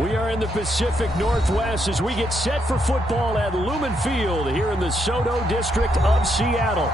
We are in the Pacific Northwest as we get set for football at Lumen Field here in the Soto District of Seattle.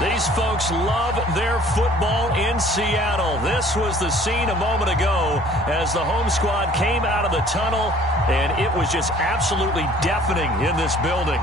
These folks love their football in Seattle. This was the scene a moment ago as the home squad came out of the tunnel, and it was just absolutely deafening in this building.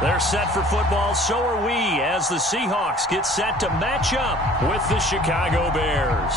They're set for football, so are we, as the Seahawks get set to match up with the Chicago Bears.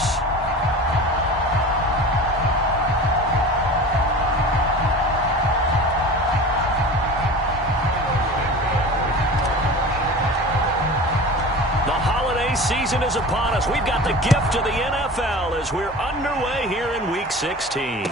Season is upon us. We've got the gift of the NFL as we're underway here in Week 16.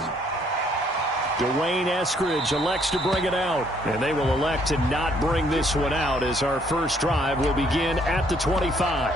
Dwayne Eskridge elects to bring it out, and they will elect to not bring this one out as our first drive will begin at the 25.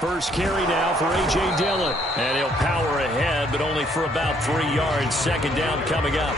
First carry now for A.J. Dillon. And he'll power ahead, but only for about 3 yards. Second down coming up.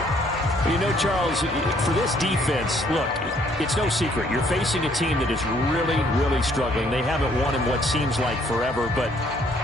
You know, Charles, for this defense, look, it's no secret. You're facing a team that is really, really struggling. They haven't won in what seems like forever, but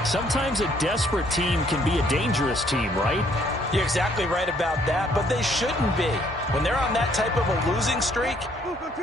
sometimes a desperate team can be a dangerous team, right? You're exactly right about that, but they shouldn't be. When they're on that type of a losing streak,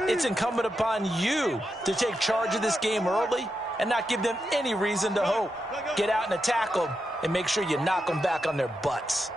it's incumbent upon you to take charge of this game early and not give them any reason to hope. Get out and attack them and make sure you knock them back on their butts.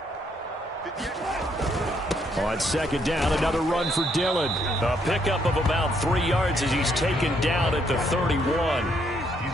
On second down, another run for Dillon. A pickup of about 3 yards as he's taken down at the 31.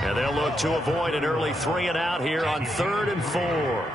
And they'll look to avoid an early 3 and out here on 3rd and 4.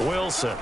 Wilson. And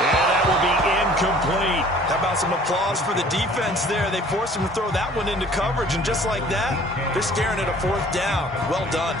that will be incomplete. How about some applause for the defense there? They forced him to throw that one into coverage, and just like that, they're staring at a 4th down. Well done.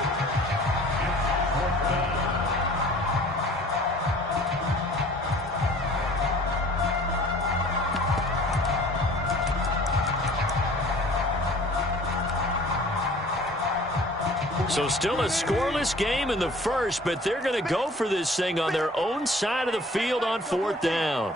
So still a scoreless game in the first, but they're going to go for this thing on their own side of the field on 4th down.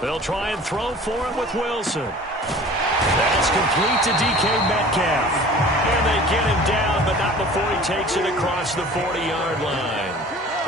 They'll try and throw for it with Wilson. That's complete to DK Metcalf. And they get him down, but not before he takes it across the 40-yard line.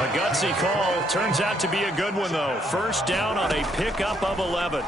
A gutsy call. Turns out to be a good one, though. First down on a pickup of 11.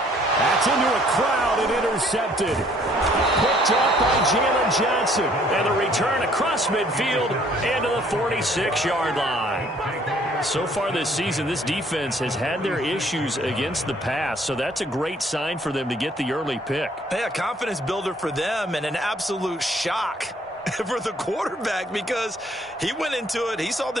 That's into a crowd and intercepted. Picked up by Jalen Johnson. And the return across midfield into the 46-yard line. So far this season, this defense has had their issues against the pass, so that's a great sign for them to get the early pick. Yeah, confidence builder for them and an absolute shock for the quarterback because he went into it. He saw the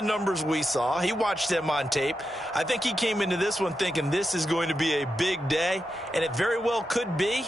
numbers we saw. He watched them on tape. I think he came into this one thinking this is going to be a big day, and it very well could be.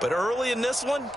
But early in this one,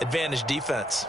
advantage defense.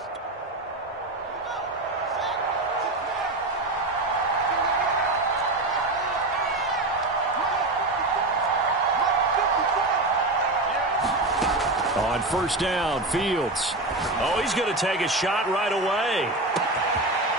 On first down, Fields. Oh, he's going to take a shot right away.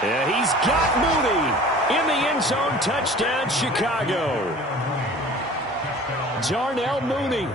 Yeah, he's got Mooney in the end zone. Touchdown, Chicago. Darnell Mooney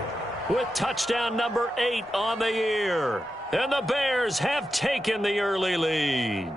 with touchdown number 8 on the year. And the Bears have taken the early lead.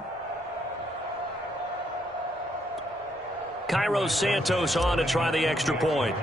Cairo Santos on to try the extra point.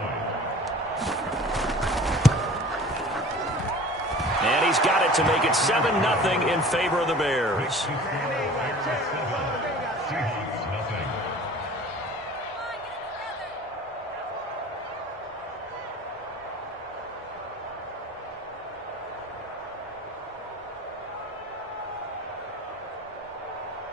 And he's got it to make it 7-0 in favor of the Bears.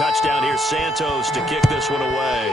touchdown. Here's Santos to kick this one away.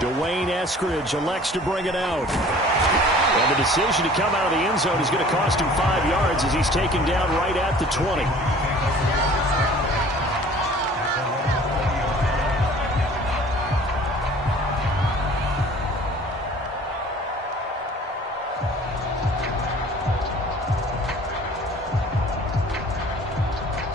Dwayne Eskridge elects to bring it out. And the decision to come out of the end zone is going to cost him 5 yards as he's taken down right at the 20.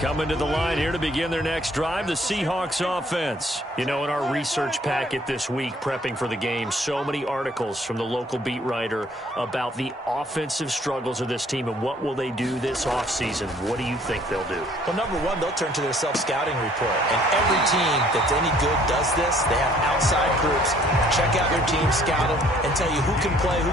Coming to the line here to begin their next drive, the Seahawks offense. You know, in our research packet this week, prepping for the game, so many articles from the local beat writer about the offensive struggles of this team and what will they do this offseason. What do you think they'll do? Well, number one, they'll turn to their self-scouting report. And every team that's any good does this. They have outside groups. Check out their team, scout them, and tell you who can play, who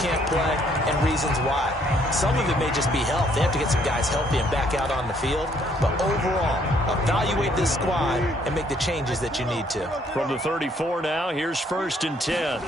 can't play, and reasons why. Some of it may just be health. They have to get some guys healthy and back out on the field. But overall, evaluate this squad and make the changes that you need to. From the 34 now, here's 1st and 10.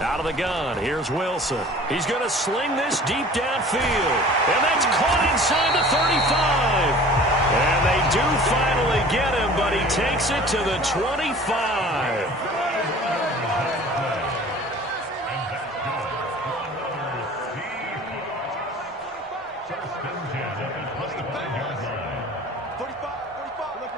Out of the gun, here's Wilson. He's going to sling this deep downfield. And that's caught inside the 35. And they do finally get him, but he takes it to the 25.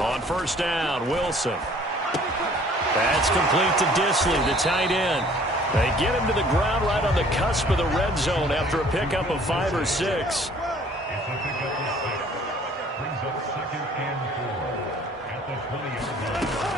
On 1st down, Wilson. That's complete to Disley, the tight end. They get him to the ground right on the cusp of the red zone after a pickup of 5 or 6.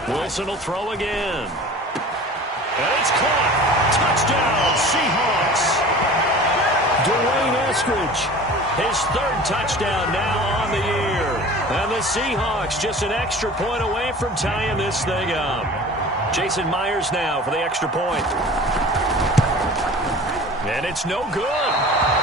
Wilson will throw again. And it's caught. Touchdown, Seahawks. Dwayne Eskridge. His 3rd touchdown now on the year. And the Seahawks just an extra point away from tying this thing up. Jason Myers now for the extra point. And it's no good.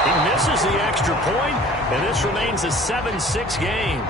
He misses the extra point, and this remains a 7-6 game.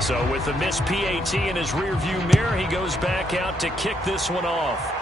So with the missed PAT in his rearview mirror, he goes back out to kick this one off.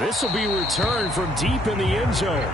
This will be returned from deep in the end zone.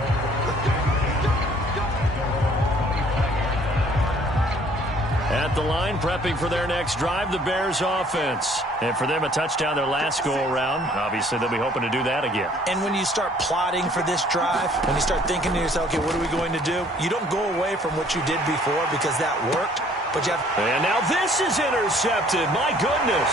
At the line, prepping for their next drive, the Bears offense. And for them, a touchdown their last go-around. Obviously, they'll be hoping to do that again. And when you start plotting for this drive, when you start thinking to yourself, okay, what are we going to do? You don't go away from what you did before because that worked. But you have... And now this is intercepted. My goodness.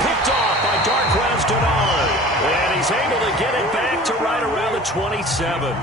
Picked off by Darquez Denard. And he's able to get it back to right around the 27.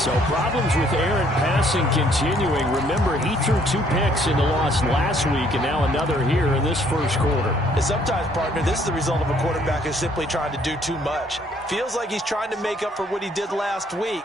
So problems with errant passing continuing. Remember, he threw 2 picks in the loss last week and now another here in this first quarter. And sometimes, partner, this is the result of a quarterback who's simply trying to do too much. Feels like he's trying to make up for what he did last week,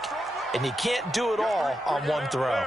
and he can't do it all on one throw.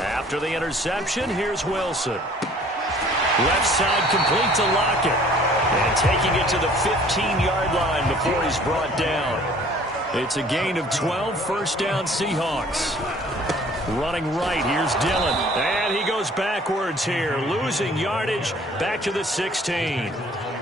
After the interception, here's Wilson. Left side complete to Lockett. And taking it to the 15-yard line before he's brought down. It's a gain of 12, 1st down Seahawks. Running right, here's Dillon. And he goes backwards here, losing yardage back to the 16.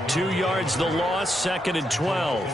2 yards the loss, 2nd and 12.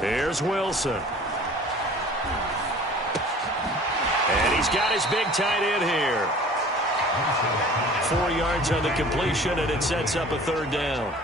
Here's Wilson. And he's got his big tight end here. 4 yards on the completion, and it sets up a 3rd down.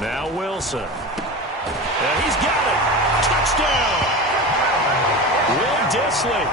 Now Wilson. And he's got it. Touchdown. Will Dissly,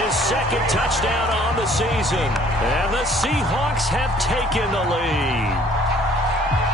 his second touchdown on the season. And the Seahawks have taken the lead.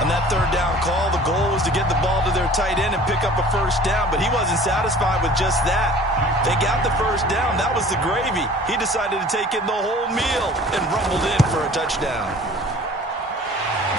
On that third down call, the goal was to get the ball to their tight end and pick up a first down, but he wasn't satisfied with just that. They got the first down. That was the gravy. He decided to take in the whole meal and rumbled in for a touchdown.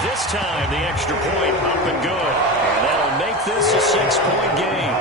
This time, the extra point up and good. And that'll make this a 6-point game.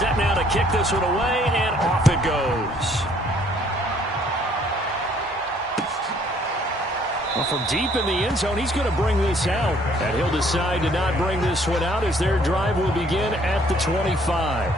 Set now to kick this one away, and off it goes. Well, from deep in the end zone, he's going to bring this out. And he'll decide to not bring this one out as their drive will begin at the 25.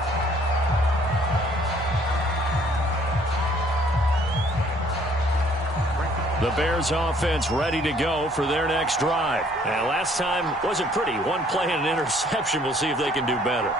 The Bears offense ready to go for their next drive. And last time wasn't pretty. One play and an interception. We'll see if they can do better.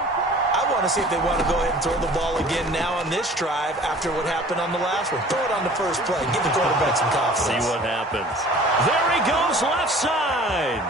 I want to see if they want to go ahead and throw the ball again now on this drive after what happened on the last one. Throw it on the first play. Give the quarterback some confidence. See what happens. There he goes, left side.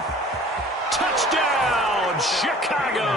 Touchdown, Chicago.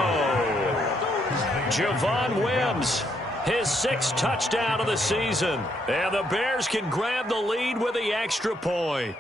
Javon Wims, his 6th touchdown of the season. And the Bears can grab the lead with the extra point.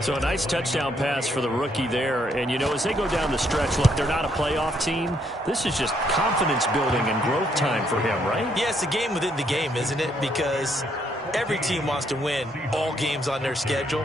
So a nice touchdown pass for the rookie there. And, you know, as they go down the stretch, look, they're not a playoff team. This is just confidence building and growth time for him, right? Yeah, it's a game within the game, isn't it? Because every team wants to win all games on their schedule.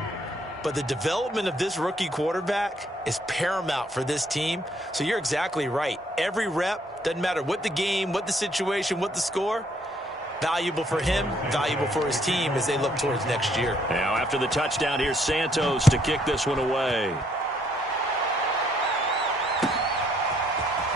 But the development of this rookie quarterback is paramount for this team. So you're exactly right. Every rep, doesn't matter what the game, what the situation, what the score, valuable for him, valuable for his team as they look towards next year. Now after the touchdown, here's Santos to kick this one away.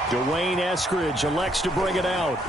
Dwayne Eskridge elects to bring it out.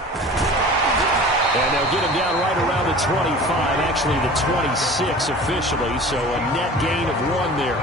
And they'll get him down right around the 25, actually the 26 officially, so a net gain of 1 there.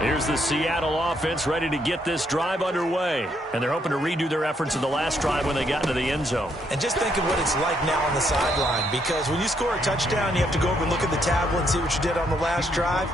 Here's the Seattle offense ready to get this drive underway. And they're hoping to redo their efforts in the last drive when they got into the end zone. And just think of what it's like now on the sideline, because when you score a touchdown, you have to go over and look at the tablet and see what you did on the last drive.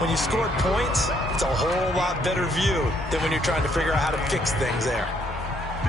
When you scored points, it's a whole lot better view than when you're trying to figure out how to fix things there.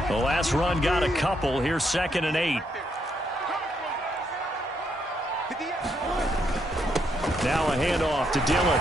The last run got a couple. Here's 2nd and 8. Now a handoff to Dillon.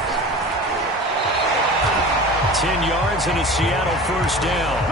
10 yards and a Seattle first down.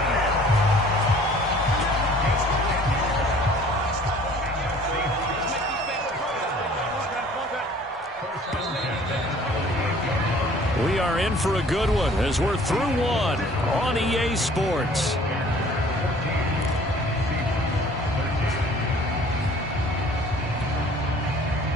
We are in for a good one as we're through one on EA Sports.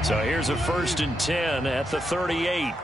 So here's a 1st and 10 at the 38.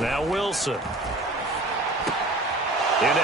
Now Wilson. Into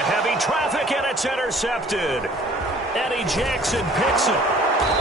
heavy traffic, and it's intercepted. Eddie Jackson picks it.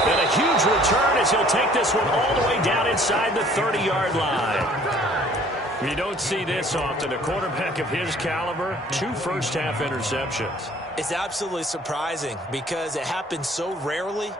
And a huge return as he'll take this one all the way down inside the 30-yard line. You don't see this often. A quarterback of his caliber, 2 first-half interceptions. It's absolutely surprising because it happens so rarely.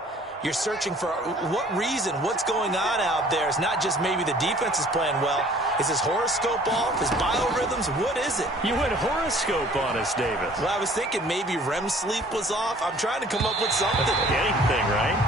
You're searching for what reason, what's going on out there. It's not just maybe the defense is playing well. Is his horoscope off? His biorhythms? What is it? You went horoscope on us, David. Well, I was thinking maybe REM sleep was off. I'm trying to come up with something. Anything, right?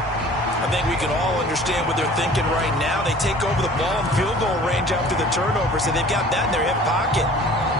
I think we can all understand what they're thinking right now. They take over the ball in field goal range after the turnover, so they've got that in their hip pocket.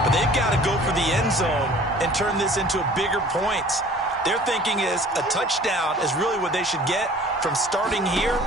But they've got to go for the end zone and turn this into a bigger points. Their thinking is a touchdown is really what they should get from starting here.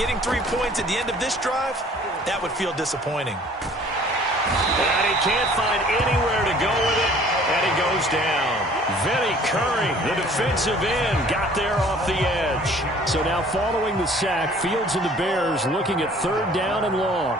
Getting 3 points at the end of this drive, that would feel disappointing. And he can't find anywhere to go with it, and he goes goes down. Vinny Curry, the defensive end, got there off the edge. So now following the sack, Fields and the Bears looking at 3rd down and long.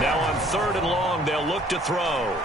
Now on 3rd and long, they'll look to throw.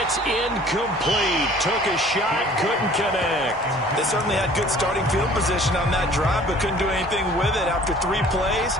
It's incomplete. Took a shot, couldn't connect. They certainly had good starting field position on that drive, but couldn't do anything with it after 3 plays.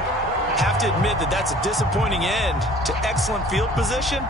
Have to admit that that's a disappointing end to excellent field position.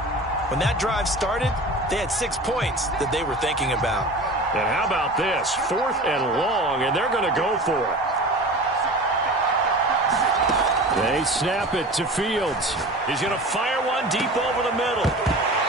When that drive started, they had 6 points that they were thinking about. And how about this? 4th and long, and they're going to go for it. They snap it to Fields. He's going to fire one deep over the middle.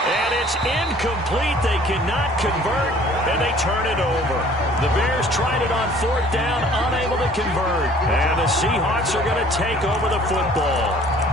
And it's incomplete. They cannot convert, and they turn it over. The Bears tried it on 4th down, unable to convert. And the Seahawks are going to take over the football.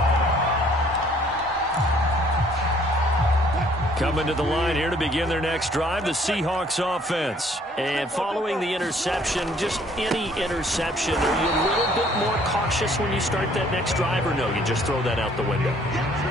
Coming to the line here to begin their next drive, the Seahawks offense. And following the interception, just any interception, are you a little bit more cautious when you start that next drive, or no, you just throw that out the window?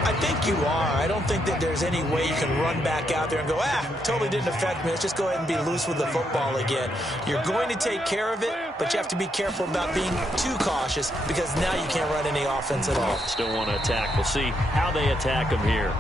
I think you are. I don't think that there's any way you can run back out there and go, totally didn't affect me. Let's just go ahead and be loose with the football again. You're going to take care of it, but you have to be careful about being too cautious because now you can't run any offense at all. Still want to attack. We'll see how they attack them here.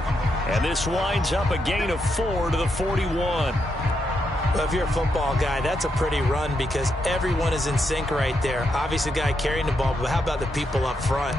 And this winds up a gain of 4 to the 41. Well, if you're a football guy, that's a pretty run because everyone is in sync right there. Obviously, the guy carrying the ball, but how about the people up front?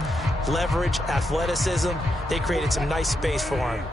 Leverage, athleticism, they created some nice space for him.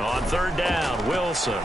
On 3rd down, Wilson.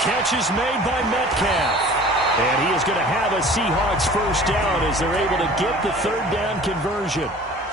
Catch is made by Metcalf. And he is going to have a Seahawks 1st down as they're able to get the 3rd down conversion.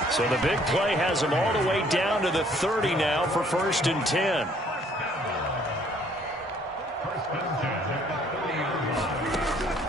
So the big play has them all the way down to the 30 now for 1st and 10.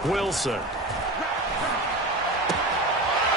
Wilson.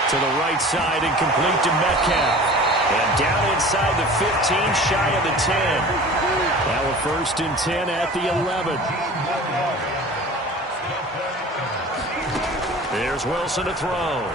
To the right side and complete to Metcalf. And down inside the 15, shy of the 10. Now a 1st and 10 at the 11. There's Wilson to throw.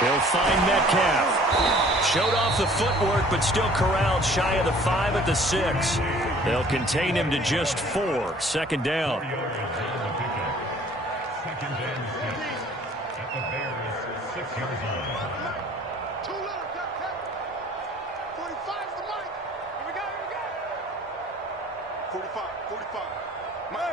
He'll find Metcalf. Showed off the footwork, but still corralled shy of the 5 at the 6. They'll contain him to just 4. 2nd down.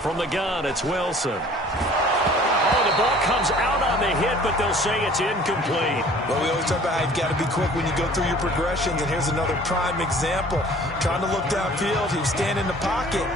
From the gun, it's Wilson. Oh, the ball comes out on the hit, but they'll say it's incomplete. Well, we always talk about how you've got to be quick when you go through your progressions, and here's another prime example. Trying to look downfield, he was standing in the pocket,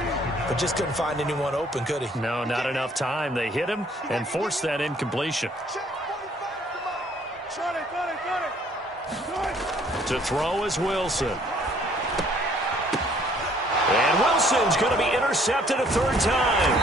but just couldn't find anyone open, could he? No, not enough time. They hit him and forced that incompletion. To throw is Wilson. And Wilson's going to be intercepted a 3rd time.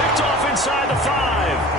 Picked off inside the 5.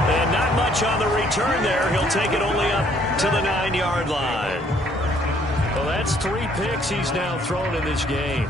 And not much on the return there. He'll take it only up to the 9-yard line. Well, that's 3 picks he's now thrown in this game.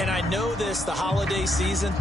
And I know this, the holiday season,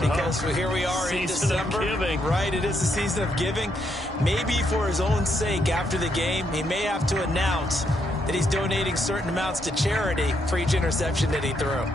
because here we are in December. Right, it is the season of giving. Maybe for his own sake after the game, he may have to announce that he's donating certain amounts to charity for each interception that he threw.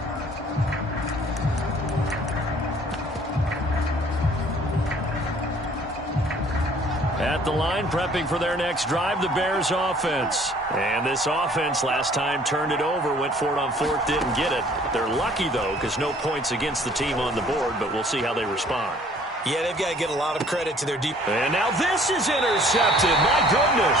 At the line, prepping for their next drive, the Bears offense. And this offense last time turned it over, went for it on 4th, didn't get it. They're lucky, though, because no points against the team on the board, but we'll see how they respond. Yeah, they've got to get a lot of credit to their deep. And now this is intercepted. My goodness.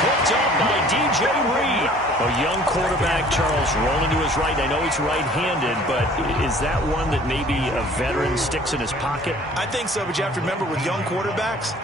Picked up by DJ Reed. A young quarterback, Charles, rolling to his right. I know he's right-handed, but is that one that maybe a veteran sticks in his pocket? I think so, but you have to remember with young quarterbacks,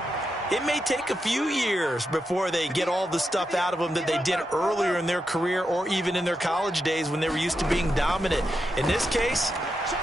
it may take a few years before they get all the stuff out of them that they did earlier in their career or even in their college days when they were used to being dominant. In this case,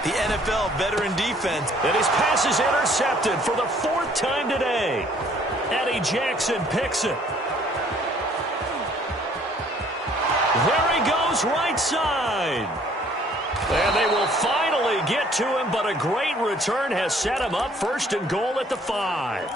the NFL veteran defense. And his pass is intercepted for the 4th time today. Eddie Jackson picks it. There he goes right side. And they will finally get to him, but a great return has set him up first and goal at the 5.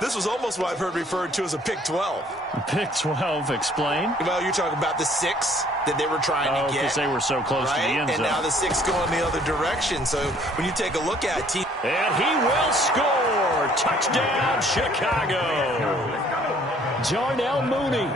This was almost what I've heard referred to as a pick 12. Pick 12, explain. Well, you're talking about the 6 that they were trying to get. Because they were so close to the end zone. And now the 6 going the other direction. So when you take a look at it, and he will score. Touchdown, Chicago. Darnell Mooney.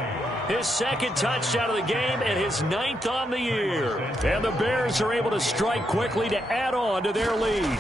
His second touchdown of the game and his 9th on the year. And the Bears are able to strike quickly to add on to their lead.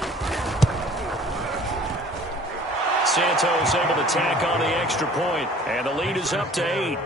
Santos able to tack on the extra point, and the lead is up to 8.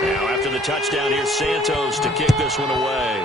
Now after the touchdown, here's Santos to kick this one away.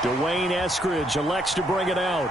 Dwayne Eskridge elects to bring it out.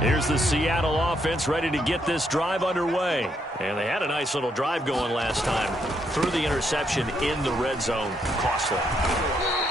Here's the Seattle offense ready to get this drive underway. And they had a nice little drive going last time. Threw the interception in the red zone. Costly.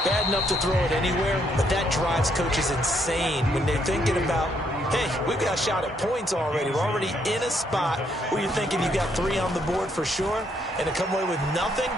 Bad enough to throw it anywhere, but that drives coaches insane when they're thinking about, hey, we've got a shot at points already. We're already in a spot where you're thinking you've got 3 on the board for sure, and to come away with nothing,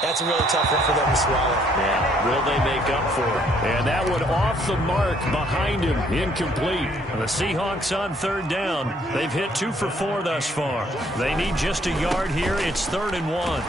that's a really tough one for them to swallow. Yeah, will they make up for it? And that one off the mark behind him, incomplete. And the Seahawks on 3rd down. They've hit 2 for 4 thus far. They need just a yard here. It's 3rd and 1.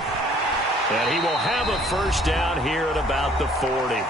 And he will have a first down here at about the 40.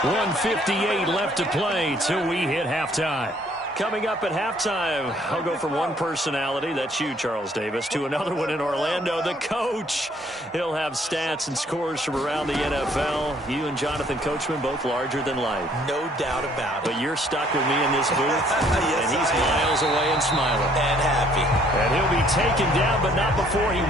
1:58 left to play till we hit halftime. Coming up at halftime, I'll go from one personality, that's you, Charles Davis, to another one in Orlando, the coach. He'll have stats and scores from around the NFL. You and Jonathan Coachman, both larger than life. No doubt about it. But you're stuck with me in this booth, yes, and he's miles away and smiling. And happy. And he'll be taken down, but not before he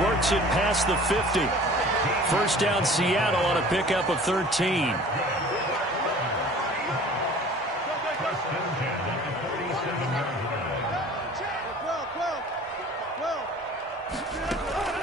works it past the 50. First down, Seattle on a pickup of 13.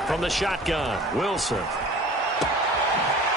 From the shotgun, Wilson.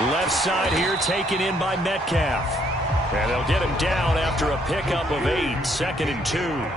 Left side here taken in by Metcalf. And they'll get him down after a pickup of 8, 2nd and 2. Here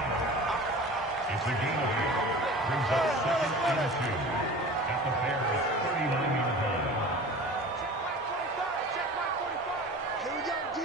we go, D.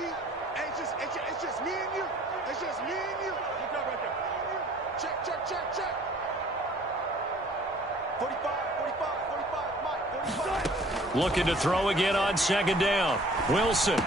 It's just me and you. It's just me and you. Check. 45, Mike, 45. Looking to throw again on 2nd down. Wilson.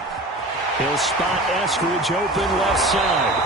He'll spot Eskridge open left side.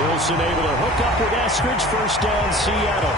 Wilson able to hook up with Eskridge. First down, Seattle.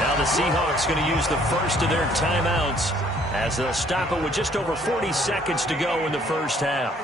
Now the Seahawks going to use the first of their timeouts as they'll stop it with just over 40 seconds to go in the first half.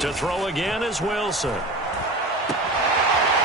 To throw again is Wilson.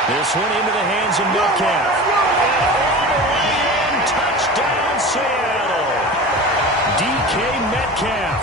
This one into the hands of Metcalf. And all the way in, touchdown Seattle. DK Metcalf,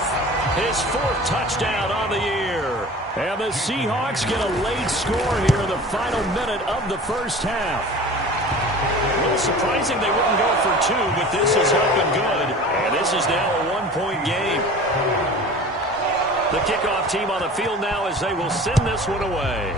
his 4th touchdown on the year. And the Seahawks get a late score here in the final minute of the first half. A little surprising they wouldn't go for 2, but this is up and good. And this is now a 1-point game. The kickoff team on the field now as they will send this one away.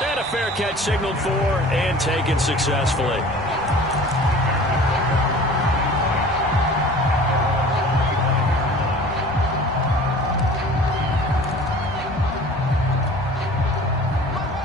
And a fair catch signaled for and taken successfully.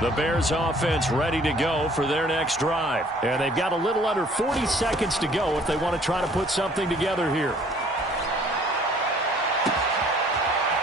The Bears offense ready to go for their next drive. And they've got a little under 40 seconds to go if they want to try to put something together here.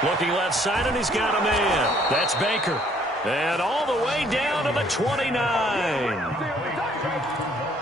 Looking left side, and he's got a man. That's Baker. And all the way down to the 29.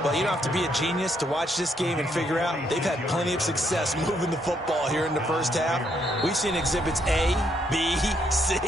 Well, you don't have to be a genius to watch this game and figure out they've had plenty of success moving the football here in the first half. We've seen exhibits A, B, C,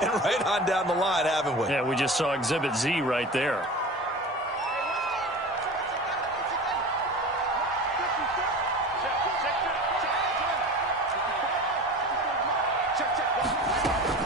and right on down the line, haven't we? Yeah, we just saw exhibit Z right there.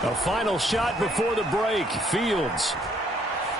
A final shot before the break. Fields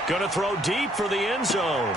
going to throw deep for the end zone.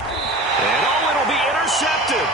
And it'll be intercepted.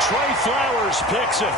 Trey Flowers picks it.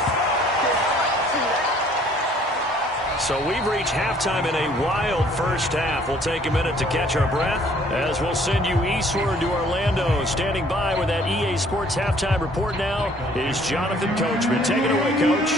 So we've reached halftime in a wild first half. We'll take a minute to catch our breath as we'll send you eastward to Orlando. Standing by with that EA Sports halftime report now is Jonathan Coachman. Take it away, Coach.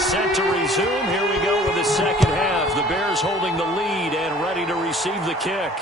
Set to resume. Here we go with the second half. The Bears holding the lead and ready to receive the kick.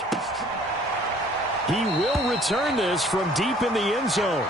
He will return this from deep in the end zone.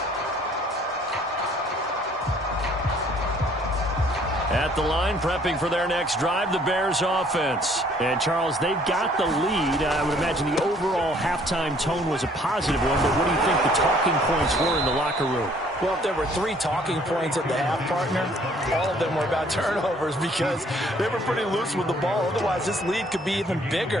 At the line, prepping for their next drive, the Bears offense. And, Charles, they've got the lead. I would imagine the overall halftime tone was a positive one, but what do you think the talking points were in the locker room? Well, if there were 3 talking points at the half, partner, all of them were about turnovers because they were pretty loose with the ball. Otherwise, this lead could be even bigger.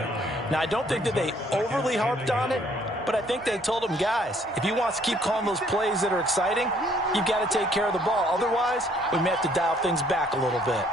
Now, I don't think that they overly harped on it, but I think they told them, guys, if he wants to keep calling those plays that are exciting, you've got to take care of the ball. Otherwise, we may have to dial things back a little bit.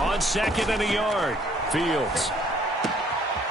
On second and a yard, Fields.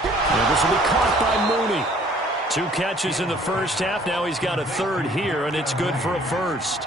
And this will be caught by Mooney. 2 catches in the first half. Now he's got a third here, and it's good for a first.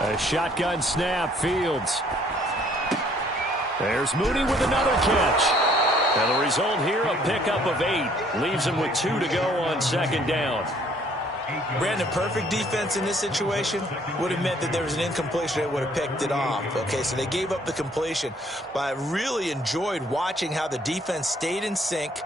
A shotgun snap, Fields. There's Mooney with another catch. And the result here, a pickup of 8. Leaves him with 2 to go on second down. Brandon, perfect defense in this situation would have meant that there was an incompletion that would have picked it off. Okay, so they gave up the completion. But I really enjoyed watching how the defense stayed in sync,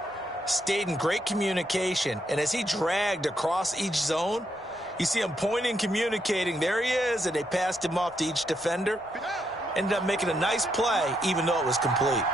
stayed in great communication, and as he dragged across each zone, you see him pointing, communicating. There he is, and they passed him off to each defender. Ended up making a nice play, even though it was complete.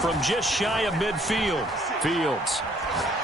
From just shy of midfield, Fields.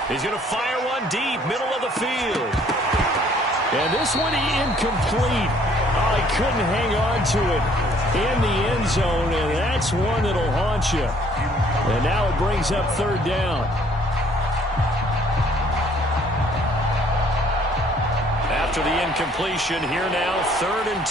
He's going to fire one deep, middle of the field. And this one incomplete. Oh, he couldn't hang on to it in the end zone, and that's one that'll haunt you. And now it brings up third down. After the incompletion, here now, 3rd and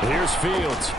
2. Here's Fields.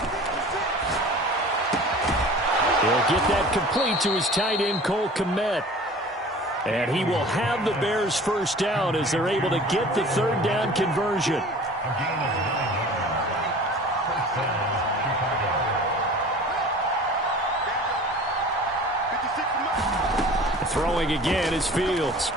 He'll get that complete to his tight end, Cole Kmet. And he will have the Bears first down as they're able to get the third down conversion. Throwing again is Fields.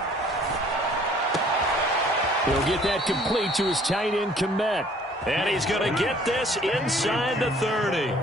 He'll get that complete to his tight end, Kmet. And he's going to get this inside the 30.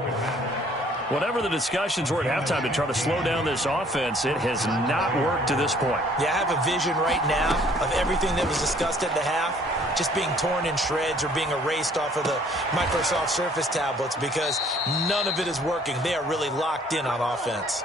Whatever the discussions were at halftime to try to slow down this offense, it has not worked to this point. Yeah, I have a vision right now of everything that was discussed at the half just being torn in shreds or being erased off of the Microsoft Surface tablets because none of it is working. They are really locked in on offense.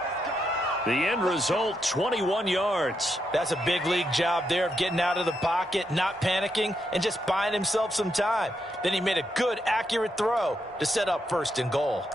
The end result, 21 yards. That's a big league job there of getting out of the pocket, not panicking, and just buying himself some time. Then he made a good, accurate throw to set up 1st and goal.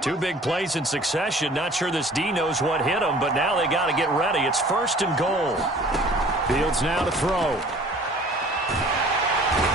Two big plays in succession. Not sure this D knows what hit him, but now they got to get ready. It's 1st and goal. Fields now to throw.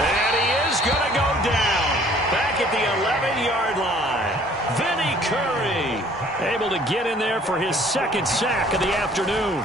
And he is going to go down. Back at the 11-yard line. Vinny Curry able to get in there for his 2nd sack of the afternoon.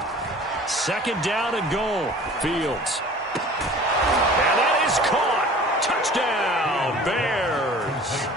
2nd down and goal. Fields. And that is caught. Touchdown, Bears.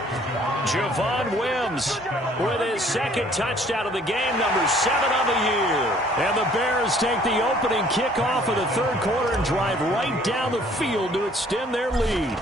Javon Wims with his 2nd touchdown of the game, number 7 on the year. And the Bears take the opening kickoff of the 3rd quarter and drive right down the field to extend their lead.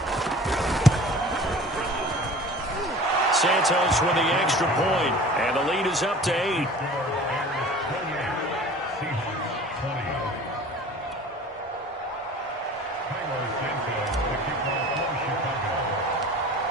Santos with the extra point, and the lead is up to 8.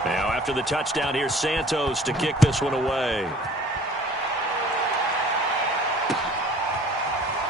Now after the touchdown, here's Santos to kick this one away.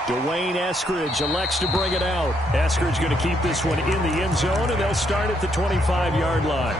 Dwayne Eskridge elects to bring it out. Eskridge going to keep this one in the end zone, and they'll start at the 25-yard line.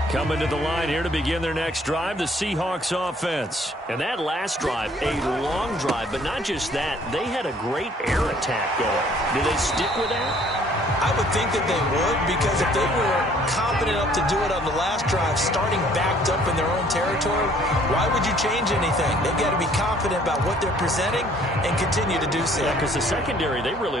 Coming to the line here to begin their next drive, the Seahawks offense. And that last drive, a long drive, but not just that. They had a great air attack going. Do they stick with that? I would think that they would, because if they were confident enough to do it on the last drive, starting backed up in their own territory, why would you change anything? They've got to be confident about what they're presenting and continue to do so. Yeah, because the secondary, they really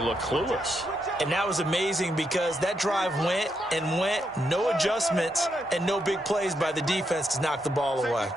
look clueless. And that was amazing because that drive went and went, no adjustments and no big plays by the defense to knock the ball away.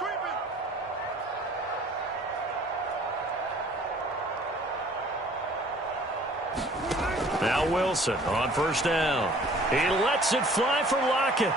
Now Wilson on first down. He lets it fly for Lockett.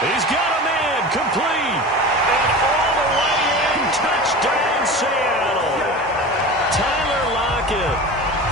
He's got him in, complete. And all the way in, touchdown Seattle. Tyler Lockett,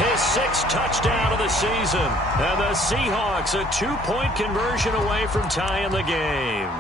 his 6th touchdown of the season. And the Seahawks a 2-point conversion away from tying the game.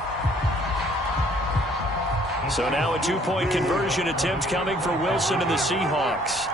So now a 2-point conversion attempt coming for Wilson and the Seahawks.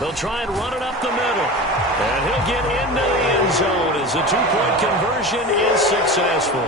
They'll try and run it up the middle. And he'll get into the end zone as the 2-point conversion is successful.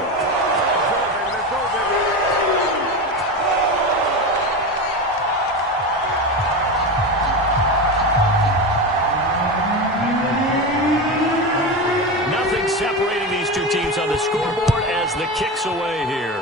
Nothing separating these two teams on the scoreboard as the kick's away here.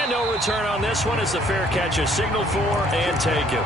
And no return on this one as the fair catch is signaled for and taken.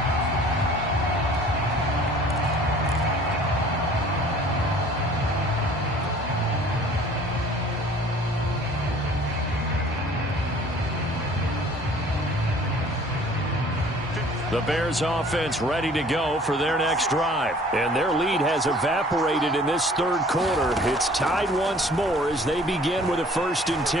The Bears offense ready to go for their next drive. And their lead has evaporated in this third quarter. It's tied once more as they begin with a 1st and 10.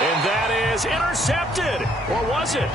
And that is intercepted. Or was it?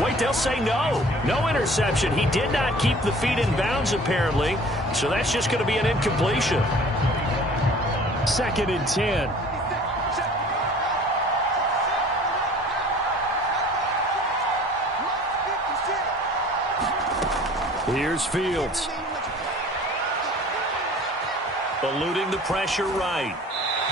Wait, they'll say no. No interception. He did not keep the feet in bounds, apparently. So that's just going to be an incompletion. 2nd and 10. Here's Fields. Eluding the pressure right.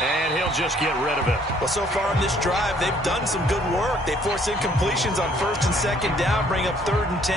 And he'll just get rid of it. Well, so far in this drive, they've done some good work. They force incompletions on 1st and 2nd down, bring up 3rd and 10.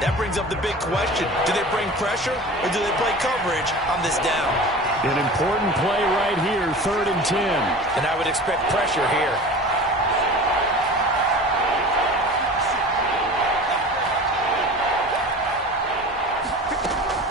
That brings up the big question. Do they bring pressure or do they play coverage on this down? An important play right here, 3rd and 10. And I would expect pressure here.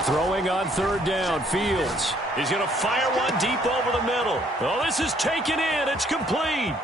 Throwing on 3rd down, Fields. He's going to fire one deep over the middle. Oh, this is taken in. It's complete.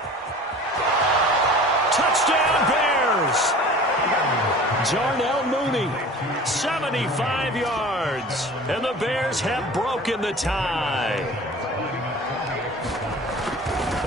Touchdown, Bears. Darnell Mooney, 75 yards. And the Bears have broken the tie.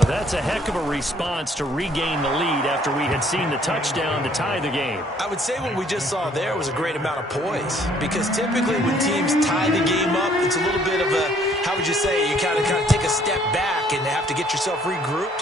That's a heck of a response to regain the lead after we had seen the touchdown to tie the game. I would say what we just saw there was a great amount of poise, because typically when teams tie the game up, it's a little bit of a, how would you say, you kind of take a step back and have to get yourself regrouped.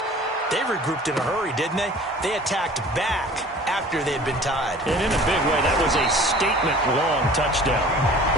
They regrouped in a hurry, didn't they? They attacked back after they had been tied. And in a big way, that was a statement-long touchdown.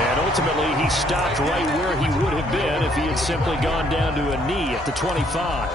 And ultimately, he stopped right where he would have been if he had simply gone down to a knee at the 25.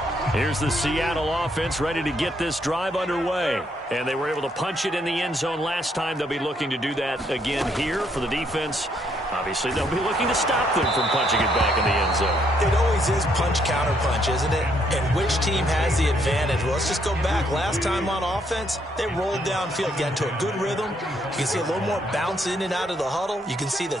Here's the Seattle offense ready to get this drive underway. And they were able to punch it in the end zone last time. They'll be looking to do that again here for the defense. Obviously, they'll be looking to stop them from punching it back in the end zone. It always is punch-counter-punch, isn't it? And which team has the advantage? Well, let's just go back. Last time on offense, they rolled downfield, got into a good rhythm. You can see a little more bounce in and out of the huddle. You can see the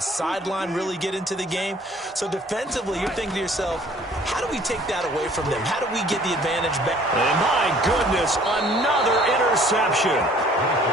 sideline really get into the game. So defensively, you're thinking to yourself, how do we take that away from them? How do we get the advantage back? And my goodness, another interception.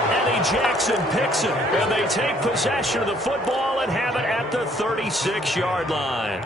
Eddie Jackson picks it, and they take possession of the football and have it at the 36-yard line.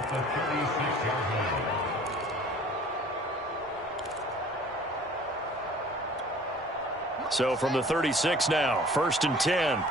So from the 36 now, 1st and 10.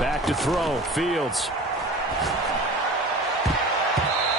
Back to throw. Fields.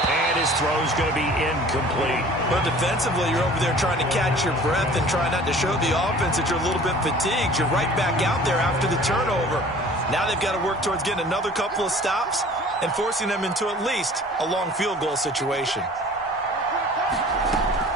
And his throw's going to be incomplete. But defensively, you're over there trying to catch your breath and try not to show the offense that you're a little bit fatigued. You're right back out there after the turnover. Now they've got to work towards getting another couple of stops and forcing them into at least a long field goal situation.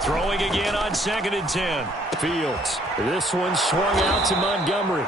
Throwing again on 2nd and 10. Fields. This one swung out to Montgomery.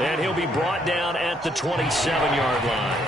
And he'll be brought down at the 27-yard line.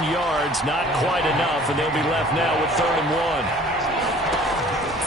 9 yards, not quite enough, and they'll be left now with 3rd and 1.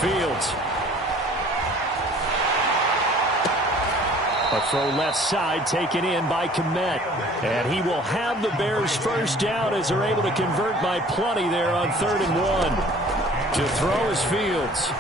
Fields. A throw left side taken in by Kmet. And he will have the Bears first down as they're able to convert by plenty there on 3rd and 1. To throw is Fields.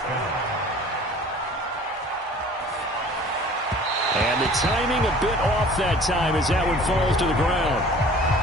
And the timing a bit off that time as that one falls to the ground.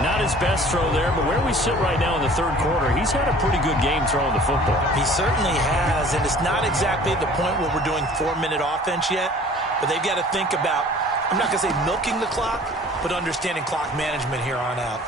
Not his best throw there, but where we sit right now in the 3rd quarter, he's had a pretty good game throwing the football. He certainly has, and it's not exactly at the point where we're doing 4-minute offense yet, but they've got to think about, I'm not going to say milking the clock, but understanding clock management here on out.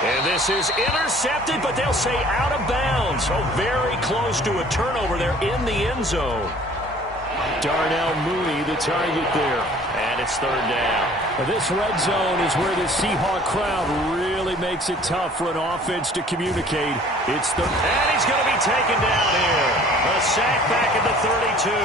And this is intercepted, but they'll say out of bounds. Oh, very close to a turnover there in the end zone. Darnell Mooney, the target there. And it's 3rd down. This red zone is where the Seahawk crowd really makes it tough for an offense to communicate. It's the... And he's going to be taken down here. A sack back at the 32.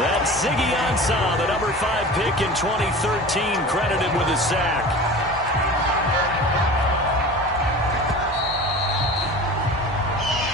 That's Ziggy Ansah, the number 5 pick in 2013, credited with a sack.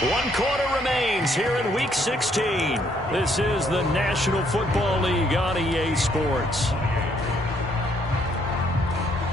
1 quarter remains here in Week 16. This is the National Football League on EA Sports.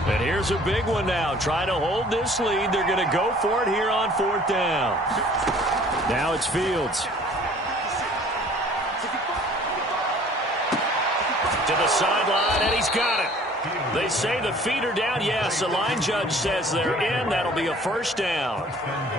And here's a big one now. Try to hold this lead. They're going to go for it here on 4th down. Now it's Fields. To the sideline, and he's got it. They say the feet are down. Yes, the line judge says they're in. That'll be a 1st down.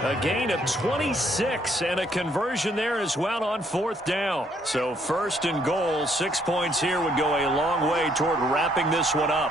A gain of 26 and a conversion there as well on 4th down. So 1st and goal, 6 points here would go a long way toward wrapping this one up.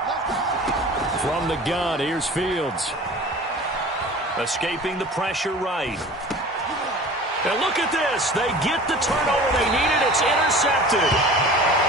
From the gun, here's Fields. Escaping the pressure right. And look at this. They get the turnover they needed. It's intercepted.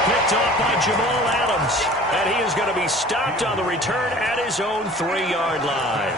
Picked off by Jamal Adams. And he is going to be stopped on the return at his own 3-yard line.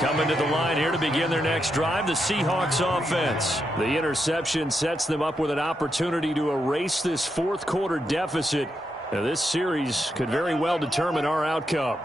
Coming to the line here to begin their next drive, the Seahawks offense. The interception sets them up with an opportunity to erase this 4th quarter deficit. Now, this series could very well determine our outcome.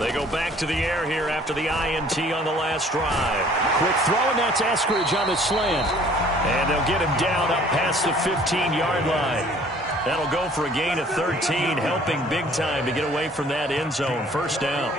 They go back to the air here after the INT on the last drive. Quick throw, and that's Eskridge on the slant. And they'll get him down up past the 15-yard line. That'll go for a gain of 13, helping big time to get away from that end zone. 1st down.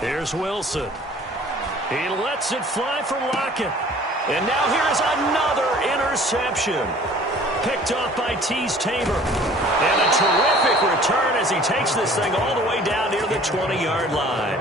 Here's Wilson. He lets it fly for Lockett. And now here is another interception. Picked off by Tease Tabor. And a terrific return as he takes this thing all the way down near the 20-yard line.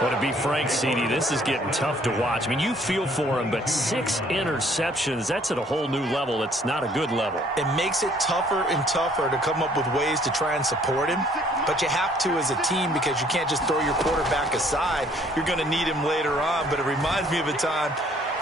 But to be frank, CD, this is getting tough to watch. I mean, you feel for him, but 6 interceptions, that's at a whole new level. It's not a good level. It makes it tougher and tougher to come up with ways to try and support him. But you have to as a team because you can't just throw your quarterback aside. You're going to need him later on. But it reminds me of a time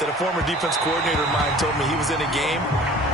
that a former defense coordinator of mine told me he was in a game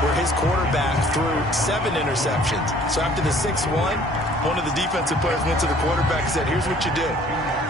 where his quarterback threw 7 interceptions. So after the 6-1, one of the defensive players went to the quarterback and said, here's what you do.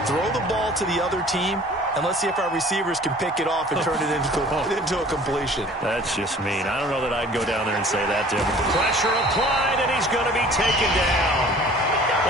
Throw the ball to the other team, and let's see if our receivers can pick it off and turn it into a completion. That's just mean. I don't know that I'd go down there and say that to him. Pressure applied, and he's going to be taken down.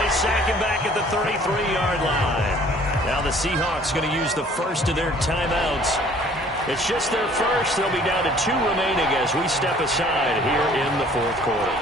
They sack him back at the 33-yard line. Now the Seahawks going to use the first of their timeouts. It's just their first. They'll be down to 2 remaining as we step aside here in the 4th quarter.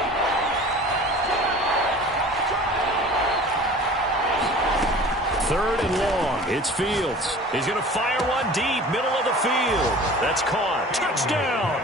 Third and long. It's Fields. He's going to fire one deep, middle of the field. That's caught. Touchdown.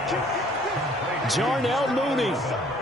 Jarnell Mooney.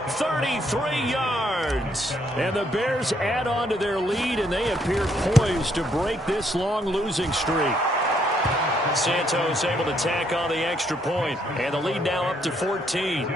33 yards. And the Bears add on to their lead, and they appear poised to break this long losing streak. Santos able to tack on the extra point, and the lead now up to 14.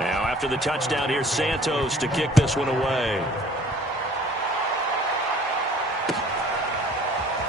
Now after the touchdown, here's Santos to kick this one away.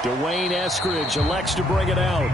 Dwayne Eskridge elects to bring it out.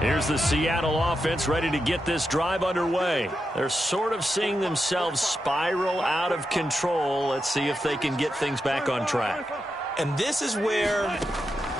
Here's the Seattle offense ready to get this drive underway. They're sort of seeing themselves spiral out of control. Let's see if they can get things back on track. And this is where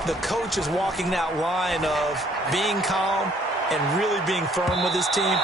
the coach is walking that line of being calm and really being firm with his team. I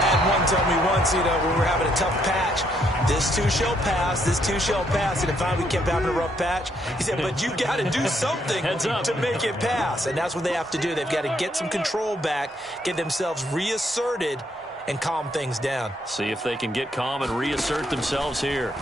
had one tell me once, when we were having a tough patch, this too shall pass, this too shall pass, and finally we kept having a rough patch. He said, but you got to do something to make it pass, and that's what they have to do. They've got to get some control back, get themselves reasserted, and calm things down. See if they can get calm and reassert themselves here.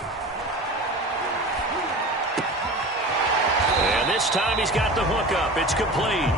And this time he's got the hook up. It's complete.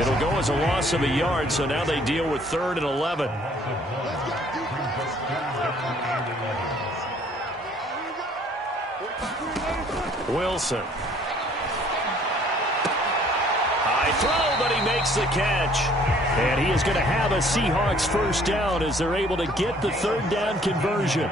It'll go as a loss of a yard, so now they deal with 3rd and 11. Wilson. High throw, but he makes the catch. And he is going to have a Seahawks first down as they're able to get the 3rd down conversion.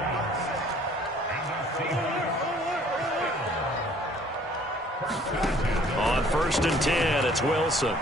On 1st and 10, it's Wilson.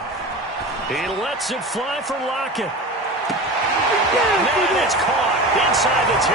He lets it fly for Lockett. And then it's caught inside the 10.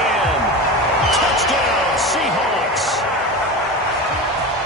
Touchdown, Seahawks.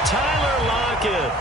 Tyler Lockett,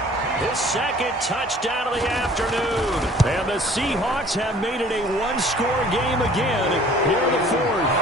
his 2nd touchdown of the afternoon. And the Seahawks have made it a one-score game again here in the 4th.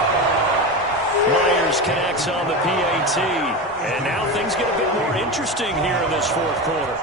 Myers connects on the PAT. And now things get a bit more interesting here in this 4th quarter.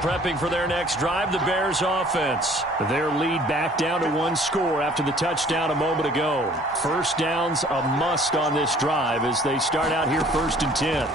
Prepping for their next drive, the Bears offense. Their lead back down to 1 score after the touchdown a moment ago. First down's a must on this drive as they start out here 1st and 10.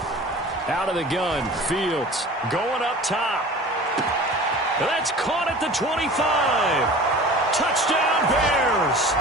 Out of the gun, Fields. Going up top. That's caught at the 25. Touchdown, Bears.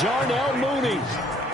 Jarnell Mooney.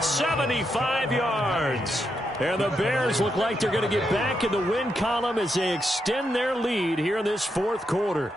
75 yards. And the Bears look like they're going to get back in the win column as they extend their lead here in this 4th quarter.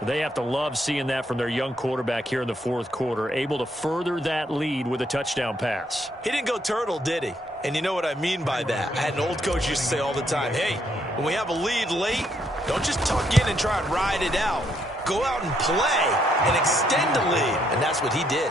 They have to love seeing that from their young quarterback here in the 4th quarter, able to further that lead with a touchdown pass. He didn't go turtle, did he? And you know what I mean by that. I had an old coach used to say all the time, hey, when we have a lead late, don't just tuck in and try and ride it out. Go out and play and extend the lead. And that's what he did.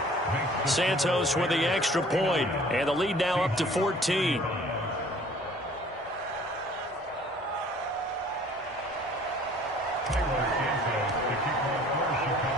Santos with the extra point, and the lead now up to 14.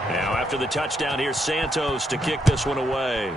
Now after the touchdown, here's Santos to kick this one away.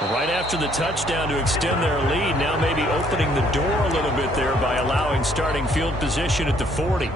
Right after the touchdown to extend their lead, now maybe opening the door a little bit there by allowing starting field position at the 40.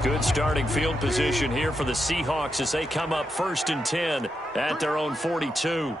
Good starting field position here for the Seahawks as they come up 1st and 10 at their own 42.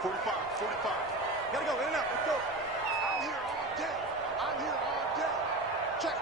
45. Gotta go, in and out, let's go. I'm here all day. I'm here all day. Check.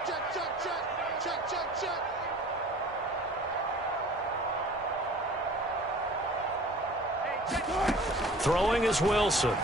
Throwing is Wilson.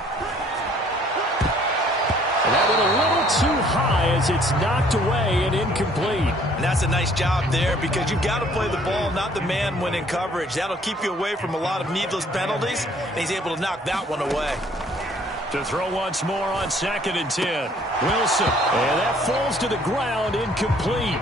And that went a little too high as it's knocked away and incomplete. And that's a nice job there because you've got to play the ball, not the man when in coverage. That'll keep you away from a lot of needless penalties, and he's able to knock that one away. To throw once more on 2nd and 10. Wilson. And that falls to the ground, incomplete.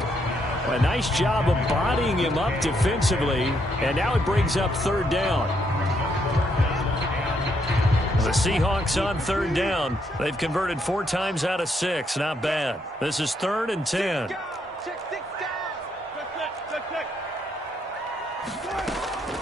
A nice job of bodying him up defensively, and now it brings up 3rd down. The Seahawks on 3rd down. They've converted 4 times out of 6. Not bad. This is 3rd and 10.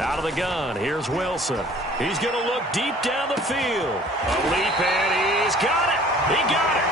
Out of the gun. Here's Wilson. He's going to look deep down the field. A leap, and he's got it. He got it.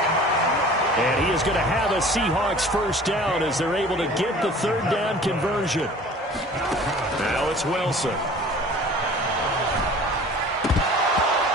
And he is going to have a Seahawks first down as they're able to get the third down conversion. Now it's Wilson.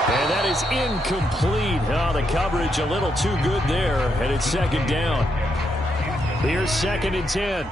And that is incomplete. Oh, the coverage a little too good there, and it's second down. Here's 2nd and 10.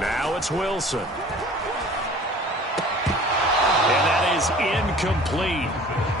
Now it's Wilson. And that is incomplete.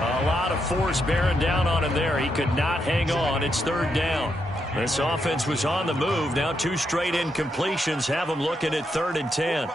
A lot of force bearing down on him there. He could not hang on. It's third down. This offense was on the move. Now 2 straight incompletions have them looking at 3rd and 10.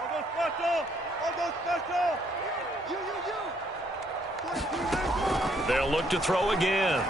They'll look to throw again.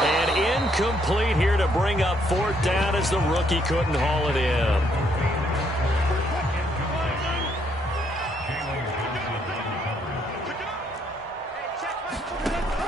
And incomplete here to bring up 4th down as the rookie couldn't haul it in.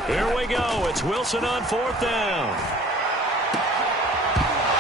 Here we go. It's Wilson on 4th down.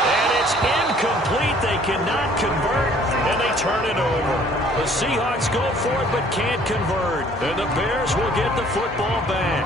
And it's incomplete. They cannot convert, and they turn it over. The Seahawks go for it but can't convert. And the Bears will get the football back.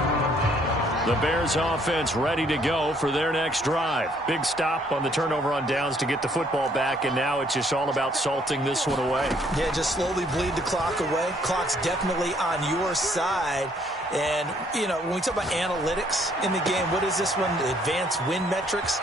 The Bears offense ready to go for their next drive. Big stop on the turnover on downs to get the football back, and now it's just all about salting this one away. Yeah, just slowly bleed the clock away. Clock's definitely on your side. And, you know, when we talk about analytics in the game, what is this one? Advanced win metrics?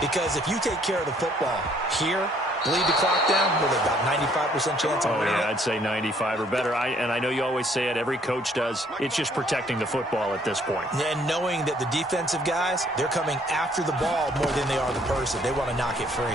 Because if you take care of the football here, bleed the clock down with about 95% chance of winning it. I'd say 95 or better. And I know you always say it, every coach does. It's just protecting the football at this point. And knowing that the defensive guys, they're coming after the ball more than they are the person. They want to knock it free.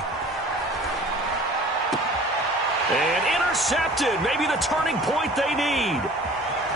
And intercepted. Maybe the turning point they need.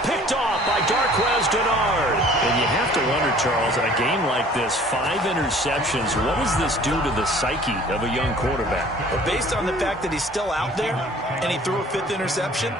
Picked off by Darquez Dennard. And you have to wonder, Charles, in a game like this, 5 interceptions, what does this do to the psyche of a young quarterback? Well, based on the fact that he's still out there and he threw a 5th interception,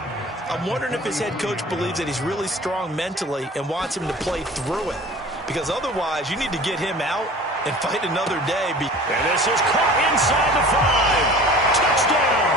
I'm wondering if his head coach believes that he's really strong mentally and wants him to play through it. Because otherwise, you need to get him out and fight another day. And this is caught inside the 5. Touchdown.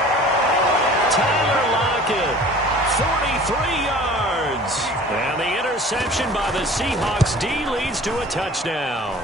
Tyler Lockett, 43 yards. And the interception by the Seahawks D leads to a touchdown.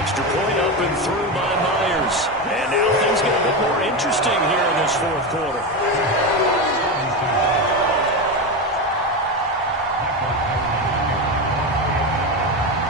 Extra point up and through by Myers. And now things get a bit more interesting here in this 4th quarter.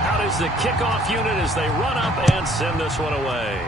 Out is the kickoff unit as they run up and send this one away.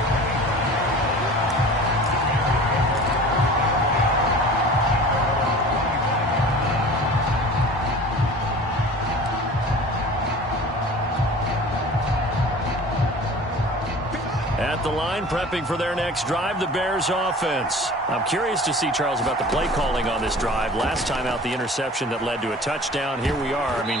At the line, prepping for their next drive, the Bears offense. I'm curious to see, Charles, about the play calling on this drive. Last time out, the interception that led to a touchdown. Here we are. I mean,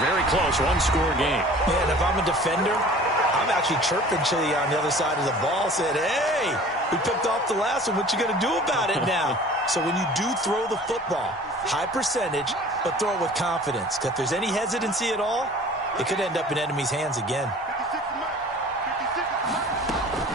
very close, 1-score game. Yeah, and if I'm a defender, I'm actually chirping to you on the other side of the ball, saying, hey, we picked off the last one. What you going to do about it now? So when you do throw the football, high percentage, but throw it with confidence. Because if there's any hesitancy at all, it could end up in enemy's hands again.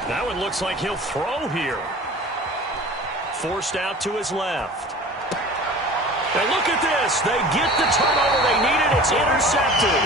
That one looks like he'll throw here. Forced out to his left. And look at this. They get the turnover they needed. It's intercepted.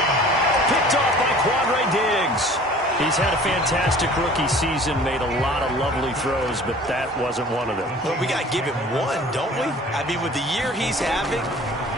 Picked off by Quandre Diggs. He's had a fantastic rookie season, made a lot of lovely throws, but that wasn't one of them. Well, we got to give him one, don't we? I mean, with the year he's having,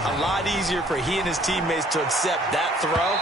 a lot easier for he and his teammates to accept that throw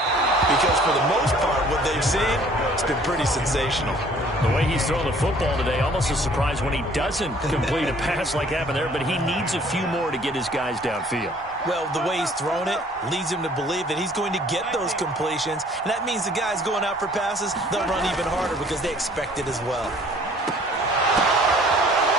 because for the most part, what they've seen, it's been pretty sensational. The way he's throwing the football today, almost a surprise when he doesn't complete a pass like happened there, but he needs a few more to get his guys downfield. Well, the way he's thrown it leads him to believe that he's going to get those completions, and that means the guys going out for passes, they'll run even harder because they expect it as well.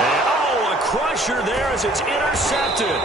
And, a crusher there as it's intercepted.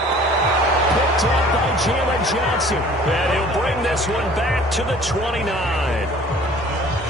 Picked up by Jalen Johnson. And he'll bring this one back to the 29.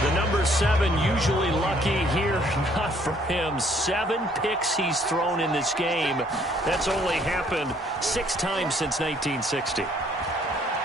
The number 7 usually lucky here. Not for him. 7 picks he's thrown in this game. That's only happened 6 times since 1960.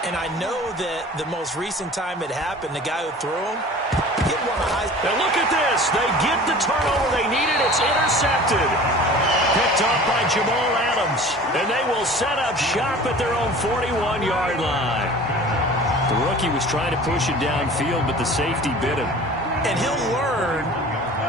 And I know that the most recent time it happened, the guy who threw him, hit one of high. And look at this. They get the turnover they needed. It's intercepted. Picked off by Jamal Adams. And they will set up shop at their own 41-yard line. The rookie was trying to push it downfield, but the safety bit him. And he'll learn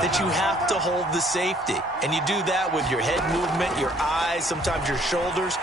that you have to hold the safety. And you do that with your head movement, your eyes, sometimes your shoulders.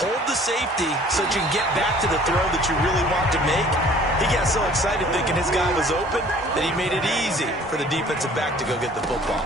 Hold the safety so that you can get back to the throw that you really want to make. He got so excited thinking his guy was open that he made it easy for the defensive back to go get the football.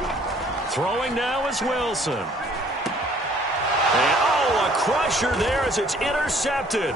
Throwing now is Wilson. And, a crusher there as it's intercepted.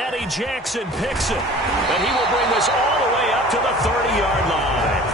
Eddie Jackson picks it. And he will bring this all the way up to the 30-yard line.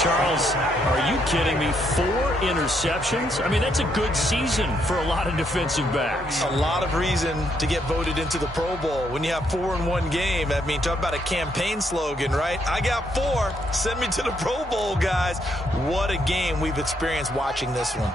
Charles, are you kidding me? 4 interceptions? I mean, that's a good season for a lot of defensive backs. A lot of reason to get voted into the Pro Bowl. When you have 4 in one game, I mean, talk about a campaign slogan, right? I got 4. Send me to the Pro Bowl, guys. What a game we've experienced watching this one.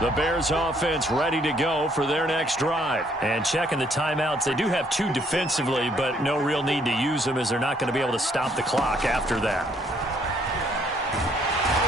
The Bears offense ready to go for their next drive. And checking the timeouts, they do have 2 defensively, but no real need to use them as they're not going to be able to stop the clock after that.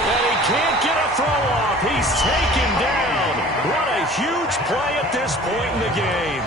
And he can't get a throw off. He's taken down. What a huge play at this point in the game.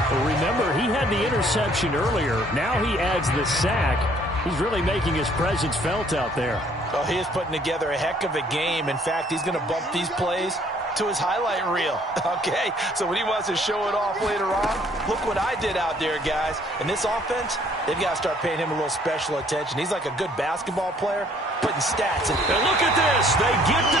Well, remember, he had the interception earlier. Now he adds the sack. He's really making his presence felt out there. Oh, he is putting together a heck of a game. In fact, he's going to bump these plays to his highlight reel. Okay, so when he wants to show it off later on, look what I did out there, guys. And this offense, they've got to start paying him a little special attention. He's like a good basketball player, putting stats in. And look at this. They get the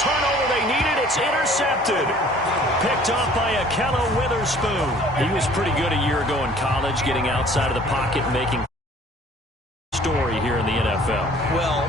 turnover they needed. It's intercepted. Picked off by Akello Witherspoon. He was pretty good a year ago in college, getting outside of the pocket and making story here in the NFL. Well,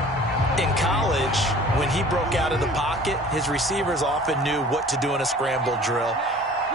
in college, when he broke out of the pocket, his receivers often knew what to do in a scramble drill.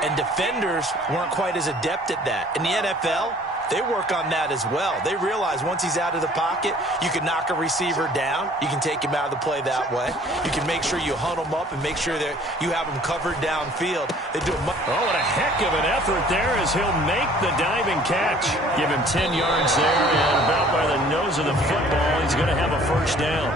And defenders weren't quite as adept at that. In the NFL, they work on that as well. They realize once he's out of the pocket, you can knock a receiver down. You can take him out of the play that way. You can make sure you hunt him up and make sure that you have him covered downfield. They do what a heck of an effort there as he'll make the diving catch. Give him 10 yards there, and about by the nose of the football, he's going to have a first down.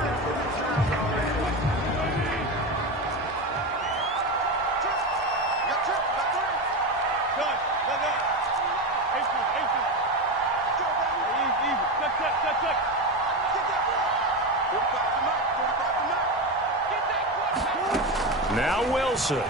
Now Wilson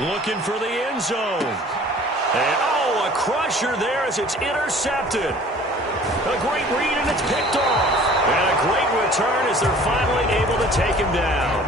looking for the end zone. And, a crusher there as it's intercepted. A great read, and it's picked off. And a great return as they're finally able to take him down.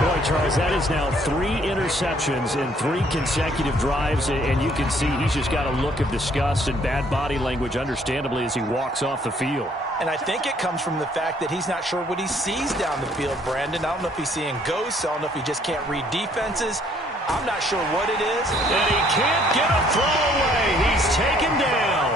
Boy, Charles, that is now 3 interceptions in 3 consecutive drives, and you can see he's just got a look of disgust and bad body language, understandably, as he walks off the field. And I think it comes from the fact that he's not sure what he sees down the field, Brandon. I don't know if he's seeing ghosts. I don't know if he just can't read defenses. I'm not sure what it is. And he can't get a throw away. He's taken down.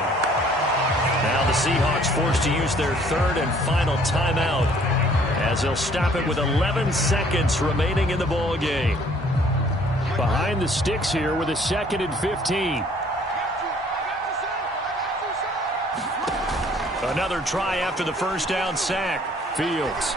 Now the Seahawks forced to use their 3rd and final timeout as they'll stop it with 11 seconds remaining in the ball game. Behind the sticks here with a 2nd and 15. Another try after the first down sack. Fields.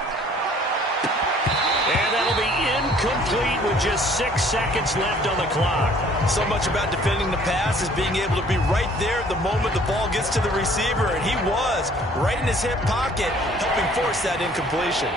And that'll be incomplete with just 6 seconds left on the clock. So much about defending the pass is being able to be right there the moment the ball gets to the receiver. And he was right in his hip pocket, helping force that incompletion.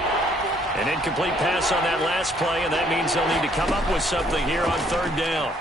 An incomplete pass on that last play, and that means they'll need to come up with something here on 3rd down.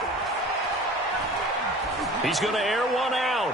He's going to air one out.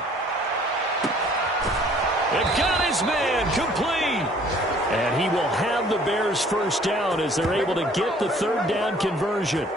And got his man complete. And he will have the Bears first down as they're able to get the 3rd down conversion.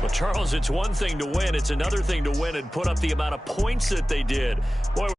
Well, Charles, it's one thing to win. It's another thing to win and put up the amount of points that they did. Boy,